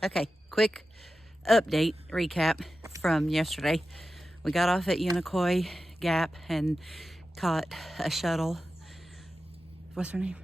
Okay, quick update recap from yesterday. We got off at Unicoi Gap and caught a shuttle. What's her name?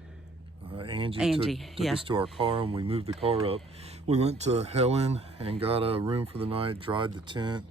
Angie took yeah. us to our car and we moved the car up. We went to Helen and got a room for the night, dried the tent,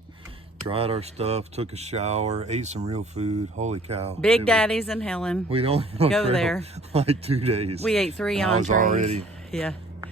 dried our stuff, took a shower, ate some real food. Holy cow. Big Daddy's in Helen. We don't go there. Like 2 days. We ate 3 and entrees.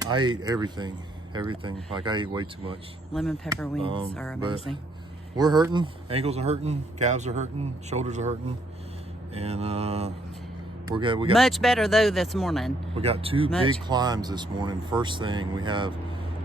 I ate everything. Like I ate way too much. Lemon pepper wings are amazing. We're hurting. Ankles are hurting. Calves are hurting. Shoulders are hurting. And we got much better though this morning. We got 2 big climbs this morning. First thing, we have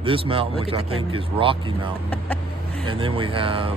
this mountain, which I think is Rocky Mountain, and then we have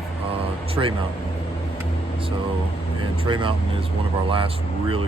Trey Mountain. And Trey Mountain is one of our last really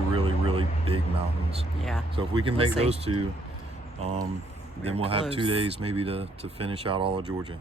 big mountains. Yeah. So if we can make those 2, then we'll have 2 days maybe to finish out all of Georgia.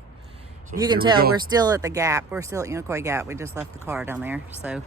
So you can tell we're still at the Gap. We're still at Unicoi Gap. We just left the car down there. So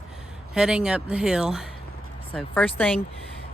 heading up the hill. So first thing,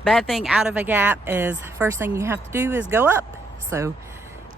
bad thing out of a gap is first thing you have to do is go up. So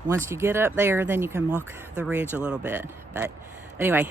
once you get up there, then you can walk the ridge a little bit. But anyway,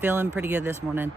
feeling pretty good this morning.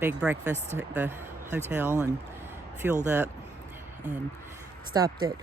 Big breakfast at the hotel and fueled up and stopped at,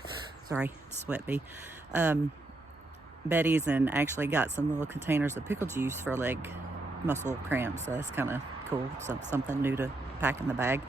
sorry, sweat bee, Betty's, and actually got some little containers of pickle juice for leg muscle cramps. So that's kind of cool. Something new to pack in the bag.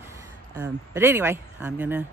But anyway, I'm gonna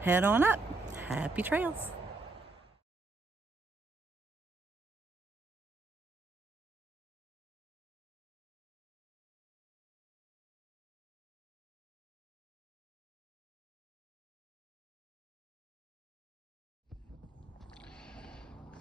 head on up. Happy trails.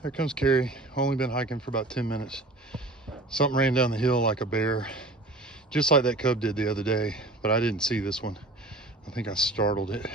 There comes Carrie. Only been hiking for about 10 minutes. Something ran down the hill like a bear, just like that cub did the other day, but I didn't see this one. I think I startled it.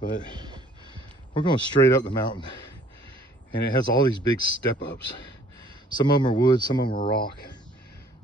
But we're going straight up the mountain, and it has all these big step ups. Some of them are wood, some of them are rock.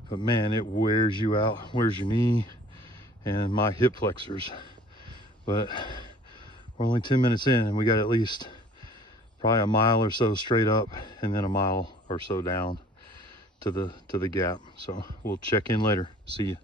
But man, it wears you out, wears your knee and my hip flexors. But we're only 10 minutes in and we got at least probably a mile or so straight up and then a mile or so down to the gap. So we'll check in later. See you.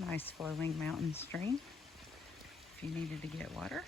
Nice flowing mountain stream if you needed to get water.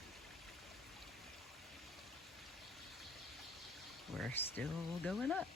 We're still going up.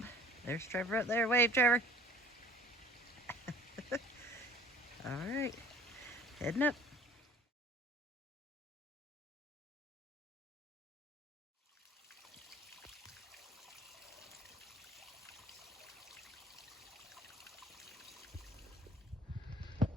There's Trevor up there. Wave, Trevor. All right, heading up.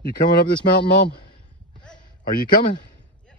You coming up this mountain, Mom? Are you coming? Yep.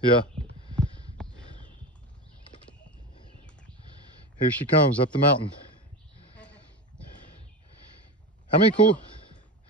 Yeah. Here she comes up the mountain. How many cool?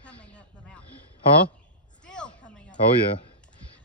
Coming up the mountain. Huh? Still coming up. Oh yeah.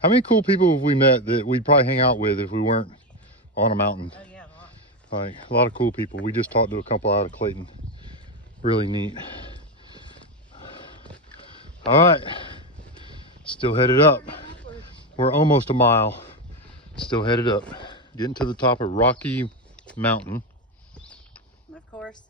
How many cool people have we met that we'd probably hang out with if we weren't on a mountain? Oh yeah, a lot. Like a lot of cool people. We just talked to a couple out of Clayton. Really neat. All right, still headed up. We're almost a mile, still headed up. Getting to the top of Rocky Mountain. Of course,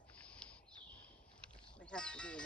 we have to do this.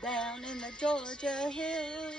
Down in the Georgia hills.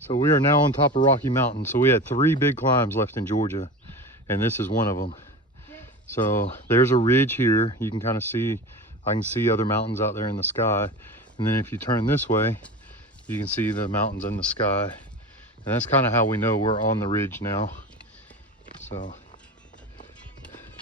So we are now on top of Rocky Mountain. So we had 3 big climbs left in Georgia, and this is one of them. So there's a ridge here. You can kind of see, I can see other mountains out there in the sky. And then if you turn this way, You can see the mountains in the sky. And that's kind of how we know we're on the ridge now. So,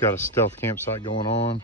got a stealth campsite going on.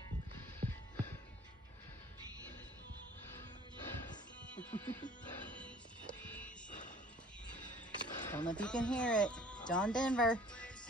Don't know if you can hear it. John Denver.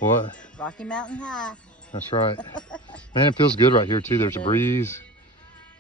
What? Rocky Mountain High. That's right. Man, it feels good right here too. There's a breeze,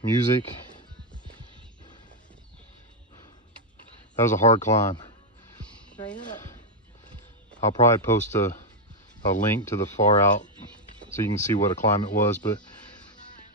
music. That was a hard climb. Straight up. I'll probably post a link to the far out so you can see what a climb it was, but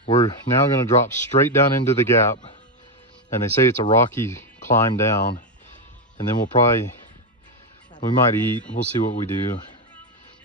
we're now going to drop straight down into the gap, and they say it's a rocky climb down, and then we might eat. We'll see what we do.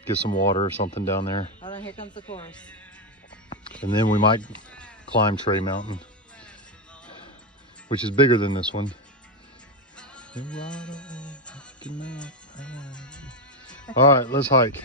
Get some water or something down there. Hold on, here comes the chorus. And then we might climb Tray Mountain, which is bigger than this one. All right, let's hike.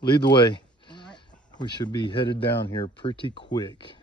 Lead the way. All right. We should be headed down here pretty quick.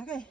Okay.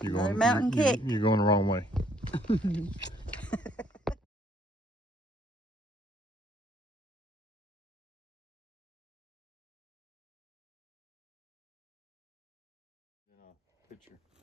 You're Another going, mountain kick. You're going the wrong way.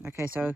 Okay, so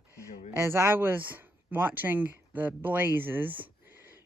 as I was watching the blazes,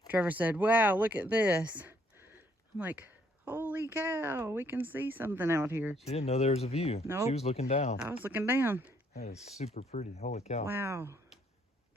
Trevor said, "Wow, look at this." I'm like, holy cow, we can see something out here. She didn't know there was a view. Nope. She was looking down. I was looking down. That is super pretty. Holy cow. Wow,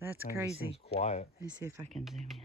that's Man, crazy. It seems quiet. Let me see if I can zoom in.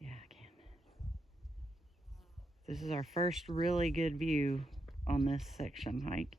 Yeah, I can. This is our first really good view on this section hike.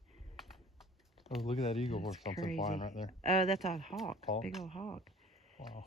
Oh, look at that eagle or That's something crazy. flying right there. Oh, that's a hawk. Hawk? Big old hawk. Wow.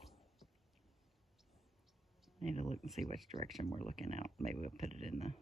Need to look and see which direction we're looking out. Maybe we'll put it in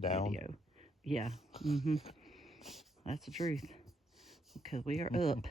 the Down. video. Yeah. That's the truth. Because we are up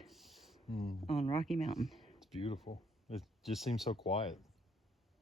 on Rocky Mountain. It's beautiful. It just seems so quiet.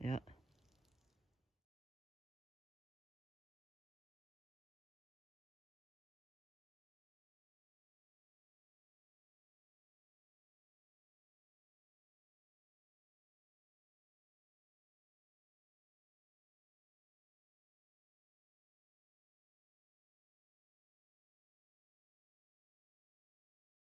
Yeah.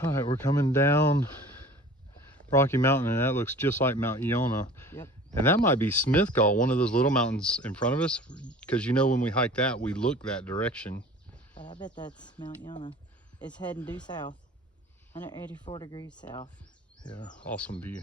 All right, we're coming down Rocky Mountain, and that looks just like Mount Iona. Yep. And that might be Smithgall, one of those little mountains in front of us, because you know when we hike that, we look that direction. But I bet that's Mount Iona. It's heading due south. 184 degrees south. Yeah, awesome view.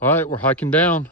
All right, we're hiking down.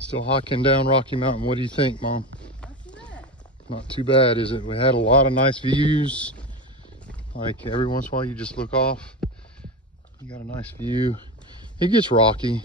Still hiking down Rocky Mountain. What do you think, Mom? Not too bad. Not too bad, is it? We had a lot of nice views. Like every once in a while you just look off. You got a nice view. It gets rocky,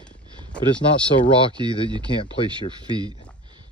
but it's not so rocky that you can't place your feet,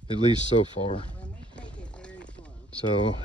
at least so far. When we take it very slow. So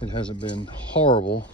it hasn't been horrible.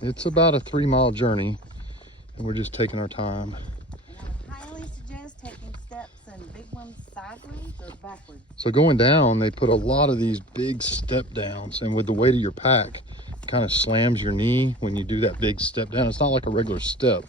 It's about a 3-mile journey, and we're just taking our time. And I would highly suggest taking steps and big ones sideways or backwards. So going down, they put a lot of these big step downs, and with the weight of your pack, it kind of slams your knee when you do that big step down. It's not like a regular step.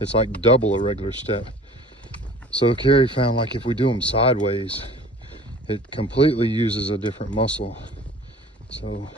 It's like double a regular step. So Carrie found like if we do them sideways, it completely uses a different muscle. So,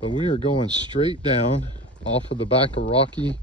but we are going straight down off of the back of Rocky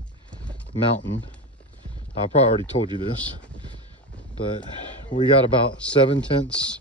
Mountain. I probably already told you this, but we got about 7/10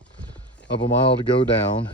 of a mile to go down,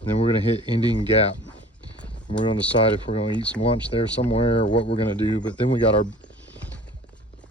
and then we're gonna hit Indian Gap. And we're gonna decide if we're gonna eat some lunch there somewhere or what we're gonna do. But then we got our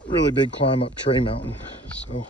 really big climb up Tray Mountain. So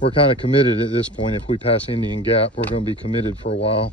we're kind of committed at this point. If we pass Indian Gap, we're gonna be committed for a while.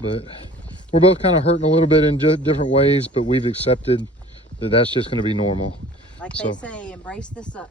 But we're both kind of hurting a little bit in different ways, but we've accepted that that's just gonna be normal. Like So, they say, embrace the suck.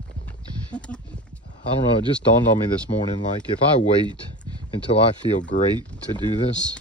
I don't know, it just dawned on me this morning, like if I wait until I feel great to do this,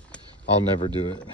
I'll never do it.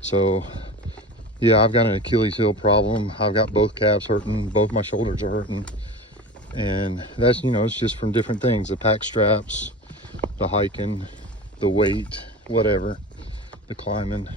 So yeah, I've got an Achilles heel problem. I've got both calves hurting, both my shoulders are hurting. And that's, you know, it's just from different things, the pack straps, the hiking, the weight, whatever, the climbing.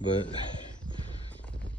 But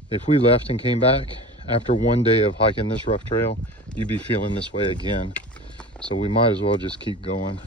if we left and came back after one day of hiking this rough trail, you'd be feeling this way again. So we might as well just keep going.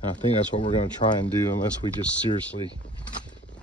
And I think that's what we're going to try and do, unless we just seriously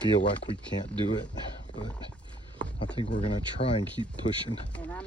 feel like we can't do it. But I think we're going to try and keep pushing. And I'm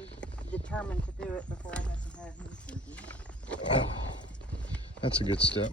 determined to do it before I have to have knee surgery. Oh, that's a good step.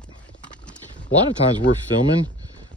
A lot of times we're filming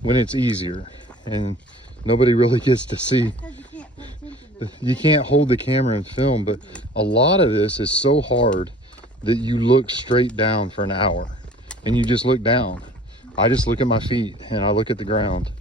when it's easier and nobody really gets to see. Because you can't pay attention to You can't hold the camera and film, but a lot of this is so hard that you look straight down for an hour and you just look down. I just look at my feet and I look at the ground,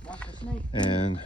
and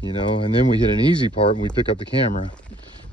you know, and then we hit an easy part and we pick up the camera.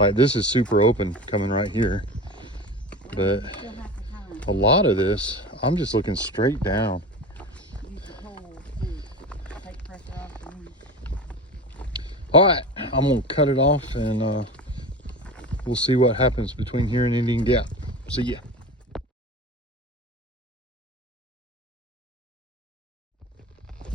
Like this is super open coming right here, but a lot of this I'm just looking straight down. All right, I'm gonna cut it off and we'll see what happens between here and Indian Gap. See ya.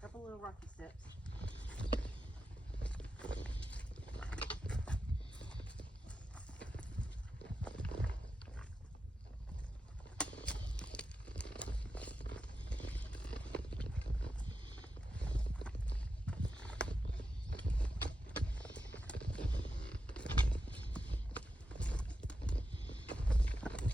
Couple little rocky steps.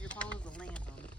Your follows will land on it.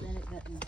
Then it doesn't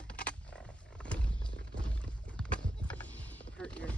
hurt your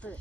foot.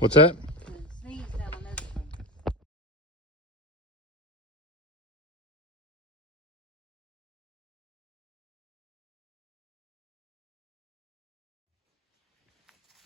What's that? Sneeze down my nose.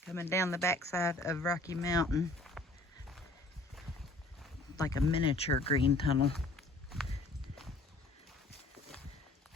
Coming down the backside of Rocky Mountain, like a miniature green tunnel.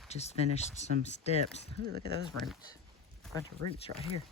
Just finished some steps. Ooh, look at those roots. A bunch of roots right here.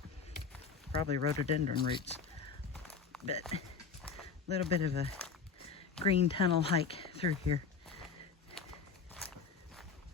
Probably rhododendron roots. But a little bit of a green tunnel hike through here.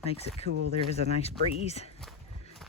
Makes it cool. There is a nice breeze.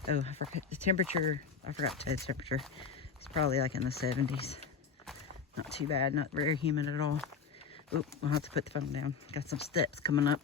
Oh, I forgot the temperature. I forgot to tell you the temperature. It's probably like in the 70s. Not too bad. Not very humid at all. Oop, I'll have to put the phone down. Got some steps coming up.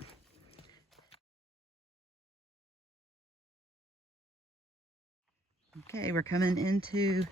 Okay, we're coming into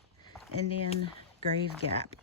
Indian Grave Gap.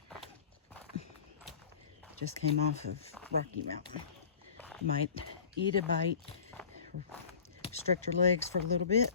Just came off of Rocky Mountain. Might eat a bite, restrict your legs for a little bit,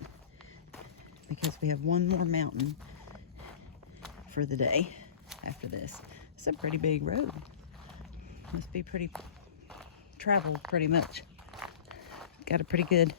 because we have one more mountain for the day after this. It's a pretty big road. Must be pretty traveled pretty much. Got a pretty good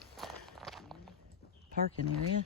parking area.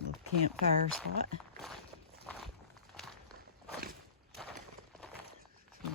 Little campfire spot.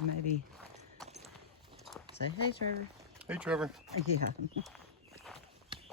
Maybe say, hey, Trevor. Hey, Trevor. Yeah.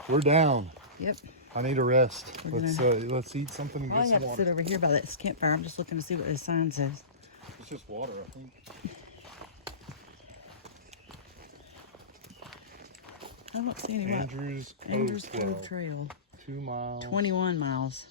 We're down. Yep. I need a rest. We're Let's eat something and I get have some to water. sit over here by this campfire. I'm just looking to see what this sign says. It's just water, I think. I don't see any Andrews Cove, Andrews Cove Trail. 2 miles. 21 miles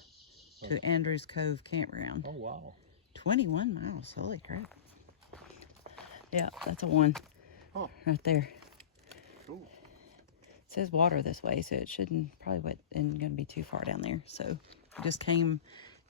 to Andrews Cove Campground. Oh, wow. 21 miles. Holy crap. Yeah, that's a 1 right there. Cool. It says water this way, so it shouldn't probably isn't going to be too far down there. So we just came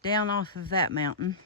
down off of that mountain,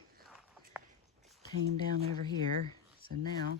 came down over here. So now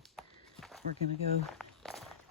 we're going to go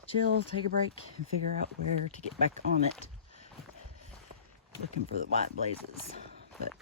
chill, take a break, and figure out where to get back on it. Looking for the white blazes, but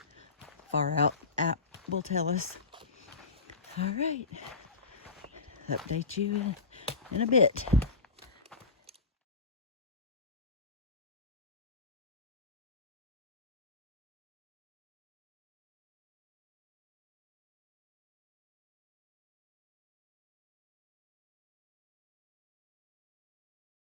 far out app will tell us. All right, update you in a bit.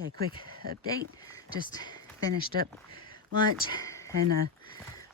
Okay, quick update. Just finished up lunch and a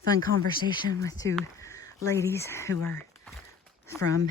fun conversation with 2 ladies who are from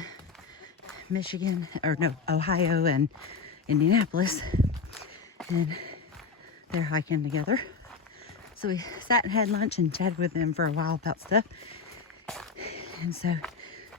Michigan, or no, Ohio and Indianapolis. And they're hiking together. So we sat and had lunch and chatted with them for a while about stuff. And so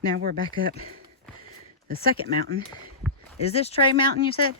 now we're back up the second mountain. Is this Trey Mountain, you said?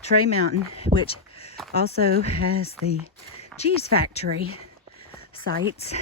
Trey Mountain, which also has the cheese factory sites.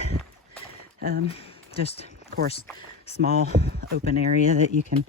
Just, of course, small open area that you can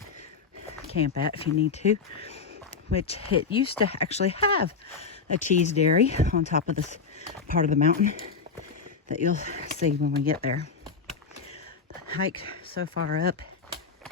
camp at if you need to, which it used to actually have a cheese dairy on top of this part of the mountain that you'll see when we get there. The hike so far up,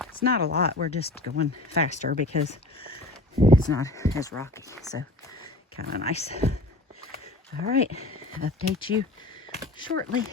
it's not a lot. We're just going faster because it's not as rocky, so kind of nice. All right, update you shortly.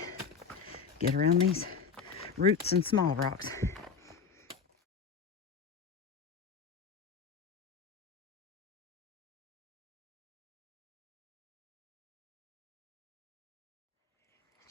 Get around these roots and small rocks.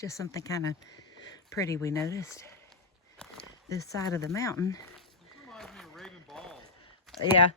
Just something kind of pretty we noticed. This side of the mountain. This reminds me of Raven Ball. Yeah.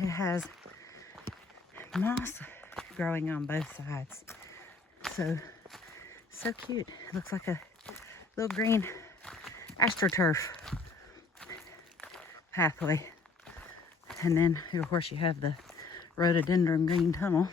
It has moss growing on both sides. So cute. It looks like a little green astroturf pathway. And then, of course, you have the rhododendron green tunnel.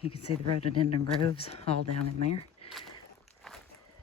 You can see the rhododendron groves all down in there.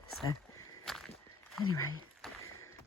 So, anyway,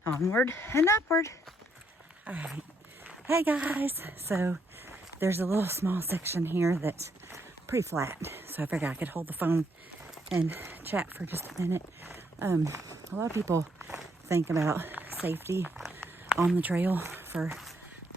onward and upward. All right. Hey guys. So, there's a little small section here that's pretty flat. So, I figured I could hold the phone and chat for just a minute. A lot of people think about safety on the trail for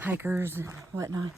hikers and whatnot.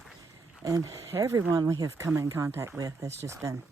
And everyone we have come in contact with has just been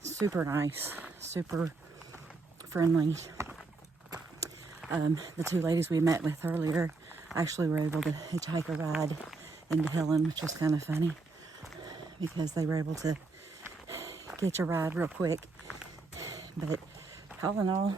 super nice, super friendly. The 2 ladies we met with earlier actually were able to hitchhike a ride into Helen, which was kind of funny because they were able to get a ride real quick. But all in all,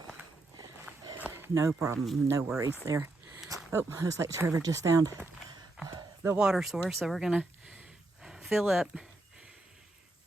no problem, no worries there. Oh, looks like Trevor just found the water source, so we're gonna fill up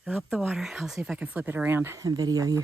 the water. I'll see if I can flip it around and video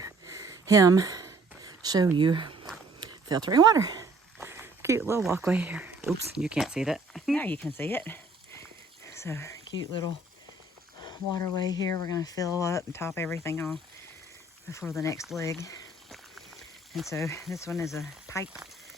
him show you filtering water. Cute little walkway here. Oops, you can't see that. Now you can see it. So cute little waterway here. We're gonna fill up and top everything off before the next leg. And so this one is a pipe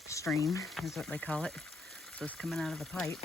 stream, is what they call it. So it's coming out of a pipe.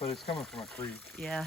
But it's coming from a creek. Yeah.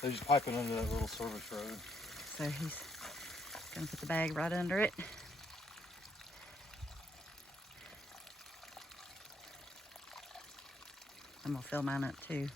They're just piping under that little service road. So he's gonna put the bag right under it. I'm gonna fill mine up too.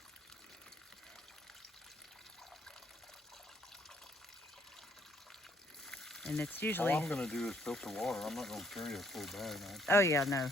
And it's usually... All I'm gonna do is filter water. I'm not gonna carry a full bag. Oh yeah, no,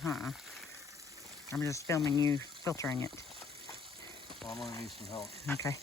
I'm just filming you filtering it. Well, I'm gonna need some help. Okay.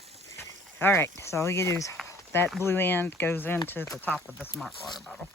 All right, so all you do is that blue end goes into the top of the Smart Water bottle.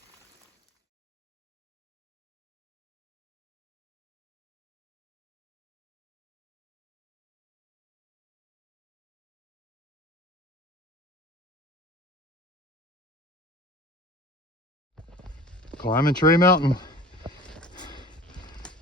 Climbing Tray Mountain.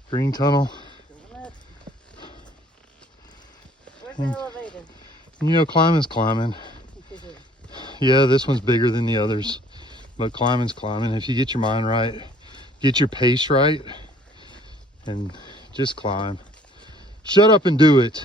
Green tunnel. Where's the elevator? You know, climbing's climbing. Yeah, this one's bigger than the others, but climbing's climbing. If you get your mind right, get your pace right, and just climb. Shut up and do it.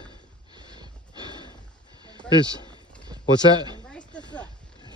What's that? Embrace the suck.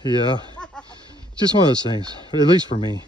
Yeah, just one of those things, at least for me.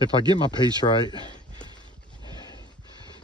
If I get my pace right,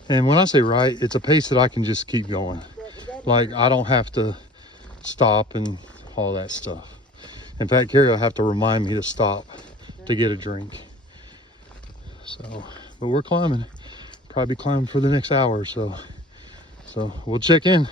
and when I say right, it's a pace that I can just keep going. Like, I don't have to stop and all that stuff. In fact, Carrie will have to remind me to stop to get a drink. So, but we're climbing. Probably climbing for the next hour or so. So we'll check in.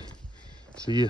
See ya.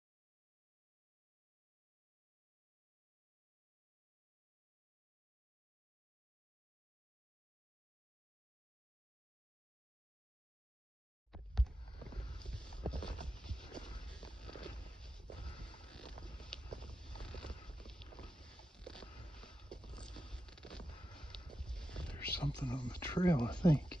There's something on the trail, I think.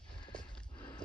I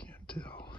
can't tell.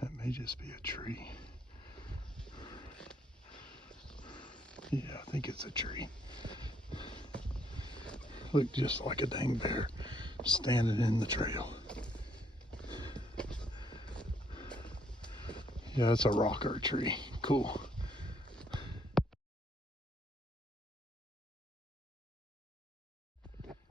That may just be a tree. Yeah, I think it's a tree. Look just like a dang bear standing in the trail. Yeah, it's a rocker tree. Cool.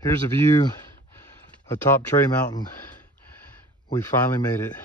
Here's a view of top Tray Mountain. We finally made it.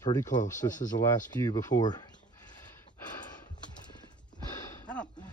Pretty close. This is the last view before. I don't know.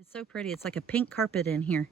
It's so pretty. It's like a pink carpet in here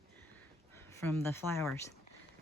from the flowers.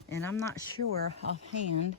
And I'm not sure offhand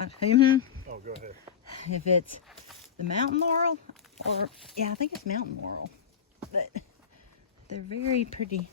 Oh, go ahead. if it's the mountain laurel or, yeah, I think it's mountain laurel. But they're very pretty.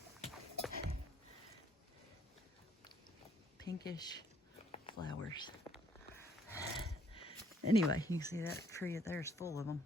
Pinkish flowers. Anyway, you can see that tree there is full of them.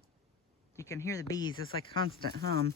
You can hear the bees. It's like a constant hum.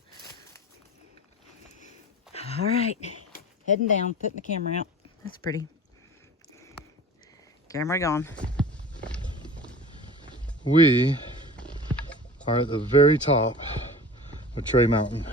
All right, heading down, putting the camera out. That's pretty. Camera gone. We are at the very top of Tray Mountain.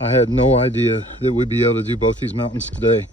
I had no idea that we'd be able to do both these mountains today,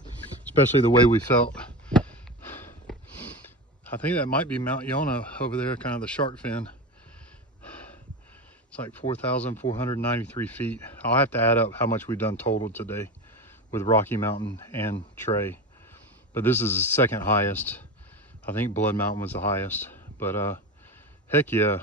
especially the way we felt. I think that might be Mount Yonah over there, kind of the shark fin. It's like 4,493 feet. I'll have to add up how much we've done total today with Rocky Mountain and Tray. But this is the second highest. I think Blood Mountain was the highest. But heck yeah.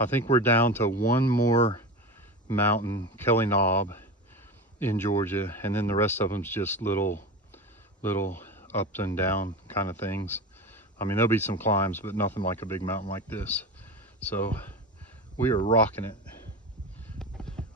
I think we're down to one more mountain, Kelly Knob in Georgia, and then the rest of them's just little up and down kind of things. I mean, there'll be some climbs, but nothing like a big mountain like this. So we are rocking it.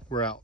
We're out.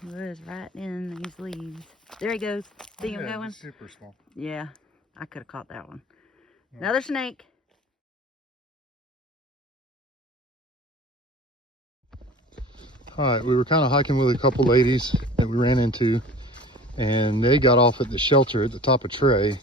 He was right in these leaves. There he goes. See him going? Super small. Yeah, I could have caught that one. Yeah. Another snake. All right, we were kind of hiking with a couple ladies that we ran into, and they got off at the shelter at the top of Trey.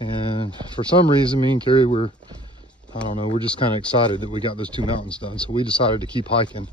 And for some reason, me and Carrie were, I don't know, we're just kind of excited that we got those 2 mountains done. So we decided to keep hiking.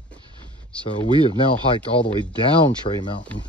So we have now hiked all the way down Trey Mountain.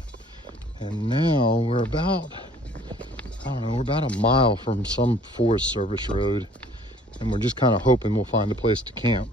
And now we're about, I don't know, we're about a mile from some Forest Service road. And we're just kind of hoping we'll find a place to camp.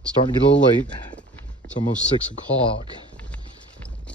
It's starting to get a little late. It's almost 6 o'clock.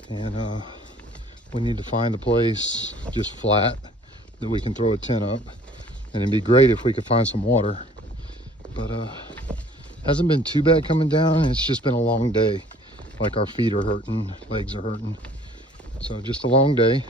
And we need to find a place just flat that we can throw a tent up. And it'd be great if we could find some water. But hasn't been too bad coming down. It's just been a long day. Like our feet are hurting, legs are hurting. So just a long day.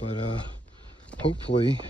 But hopefully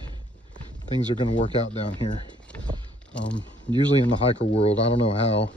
things are gonna work out down here. Usually in the hiker world, I don't know how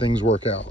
things work out.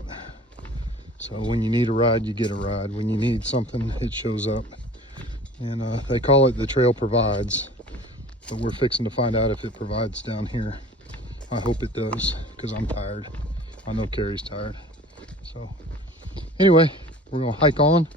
So when you need a ride, you get a ride. When you need something, it shows up. And they call it the trail provides, but we're fixing to find out if it provides down here. I hope it does, because I'm tired. I know Carrie's tired. So anyway, we're gonna hike on,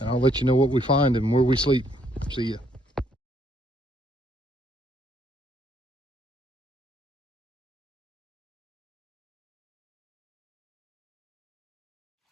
and I'll let you know what we find and where we sleep. See ya.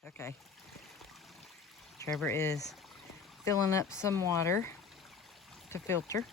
Okay. Trevor is filling up some water to filter.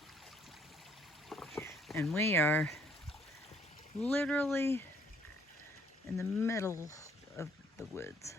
And we are literally in the middle of the woods.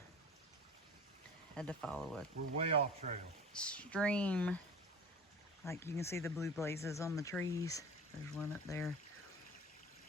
Had to follow a We're way off trail. stream. Like you can see the blue blazes on the trees. There's one up there.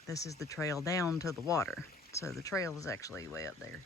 This is the trail down to the water. So the trail is actually way up there.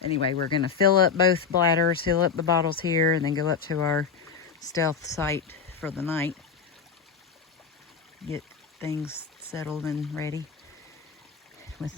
Anyway, we're gonna fill up both bladders, fill up the bottles here, and then go up to our stealth site for the night. Get things settled and ready.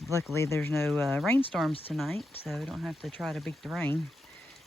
Luckily, there's no rainstorms tonight, so we don't have to try to beat the rain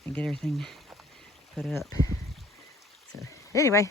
and get everything put up. So anyway,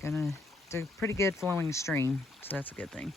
gonna do a pretty good flowing stream, so that's a good thing.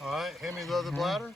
All right, hand me the other bladder.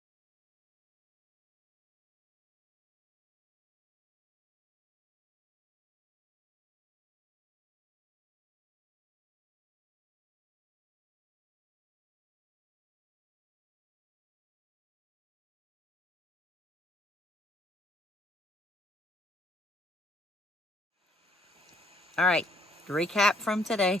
All right, recap from today.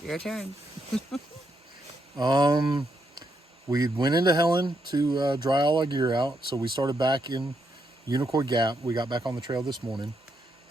Your turn. We went into Helen to dry all our gear out. So we started back in Unicoi Gap. We got back on the trail this morning.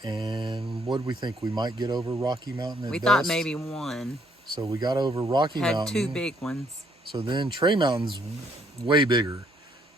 And what did we think? We might get over Rocky Mountain at We best. thought maybe one. So we got over Rocky Mountain. Had 2 big ones. So then Trey Mountain's way bigger.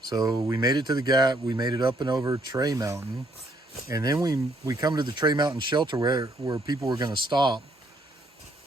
So we made it to the Gap. We made it up and over Trey Mountain. And then we come to the Trey Mountain shelter where people were going to stop.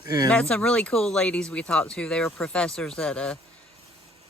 And Met some really cool ladies we talked to. They were professors at a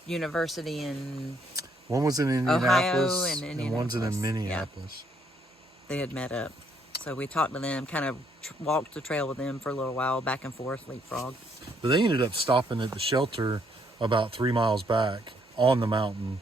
university in one was in Indianapolis, Ohio and one's in Minneapolis. Yeah. They had met up. So we talked to them, kind of walked the trail with them for a little while, back and forth, leapfrog. But they ended up stopping at the shelter about 3 miles back on the mountain.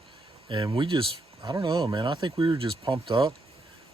And we just, I don't know, man. I think we were just pumped up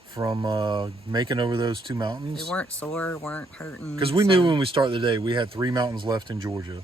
from making over those 2 mountains. We weren't sore, weren't hurting. Because we knew when we started the day, we had 3 mountains left in Georgia.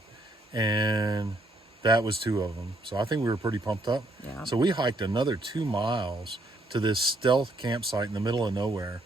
And that was 2 of them. So I think we were pretty pumped up. Yeah. So we hiked another 2 miles to this stealth campsite in the middle of nowhere.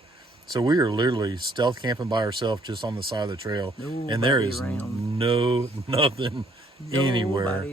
So we are literally stealth camping by ourselves just on the side of the trail. And there is nothing anywhere.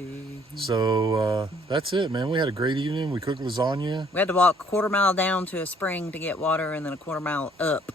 So that's it, man. We had a great evening. We cooked lasagna. We had to walk a quarter mile down to a spring to get water, and then a quarter mile up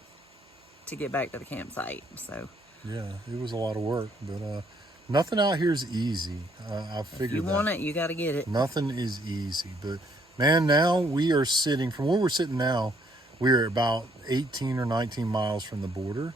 to get back to the campsite. So yeah, it was a lot of work, but nothing out here is easy. I figured if you want it, you got to get it. Nothing is easy, but man, now we are sitting, from where we're sitting now, we're about 18 or 19 miles from the border.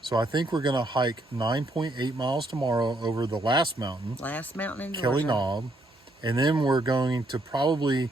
So I think we're going to hike 9.8 miles tomorrow over the last mountain. Last mountain in Kelly Georgia. Knob. And then we're going to probably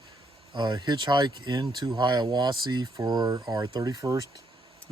hitchhike into Hiawassee for our 31st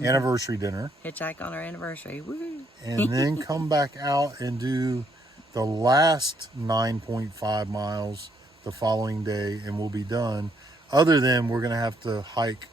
anniversary dinner. Hitchhike on our anniversary. Woo! And then come back out and do the last 9.5 miles the following day, and we'll be done. Other than we're going to have to hike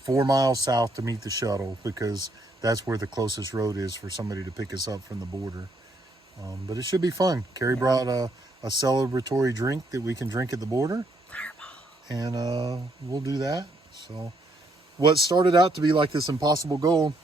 4 miles south to meet the shuttle, because that's where the closest road is for somebody to pick us up from the border. But it should be fun. Carrie brought a celebratory drink that we can drink at the border. Fireball. And we'll do that. So what started out to be like this impossible goal,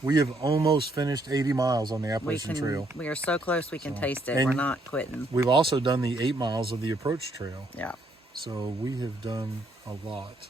we have almost finished 80 miles on the Appalachian Trail. We are so close we can taste it. and We're not quitting. We've also done the 8 miles of the approach trail. Yeah. So we have done a lot.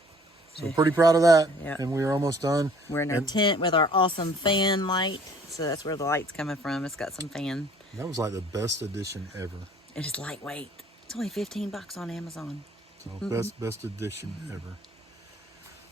So pretty proud of that. Yeah. And we are almost done. We're in our tent with our awesome fan light. So that's where the light's coming from. It's got some fan. That was like the best edition ever. It is lightweight. It's only $15 on Amazon. So best edition ever.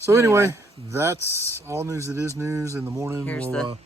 So anyway, that's all news that is news. In the morning, Here's the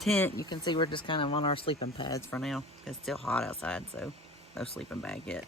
tent. You can see we're just kind of on our sleeping pads for now. It's still hot outside, so no sleeping bag yet.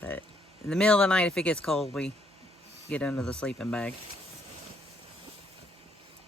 But in the middle of the night, if it gets cold, we get under the sleeping bag.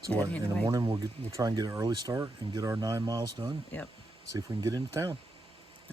So what, in the morning, we'll try and get an early start and get our 9 miles done. Yep. See if we can get into town.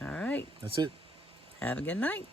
All right. That's it. Have a good night.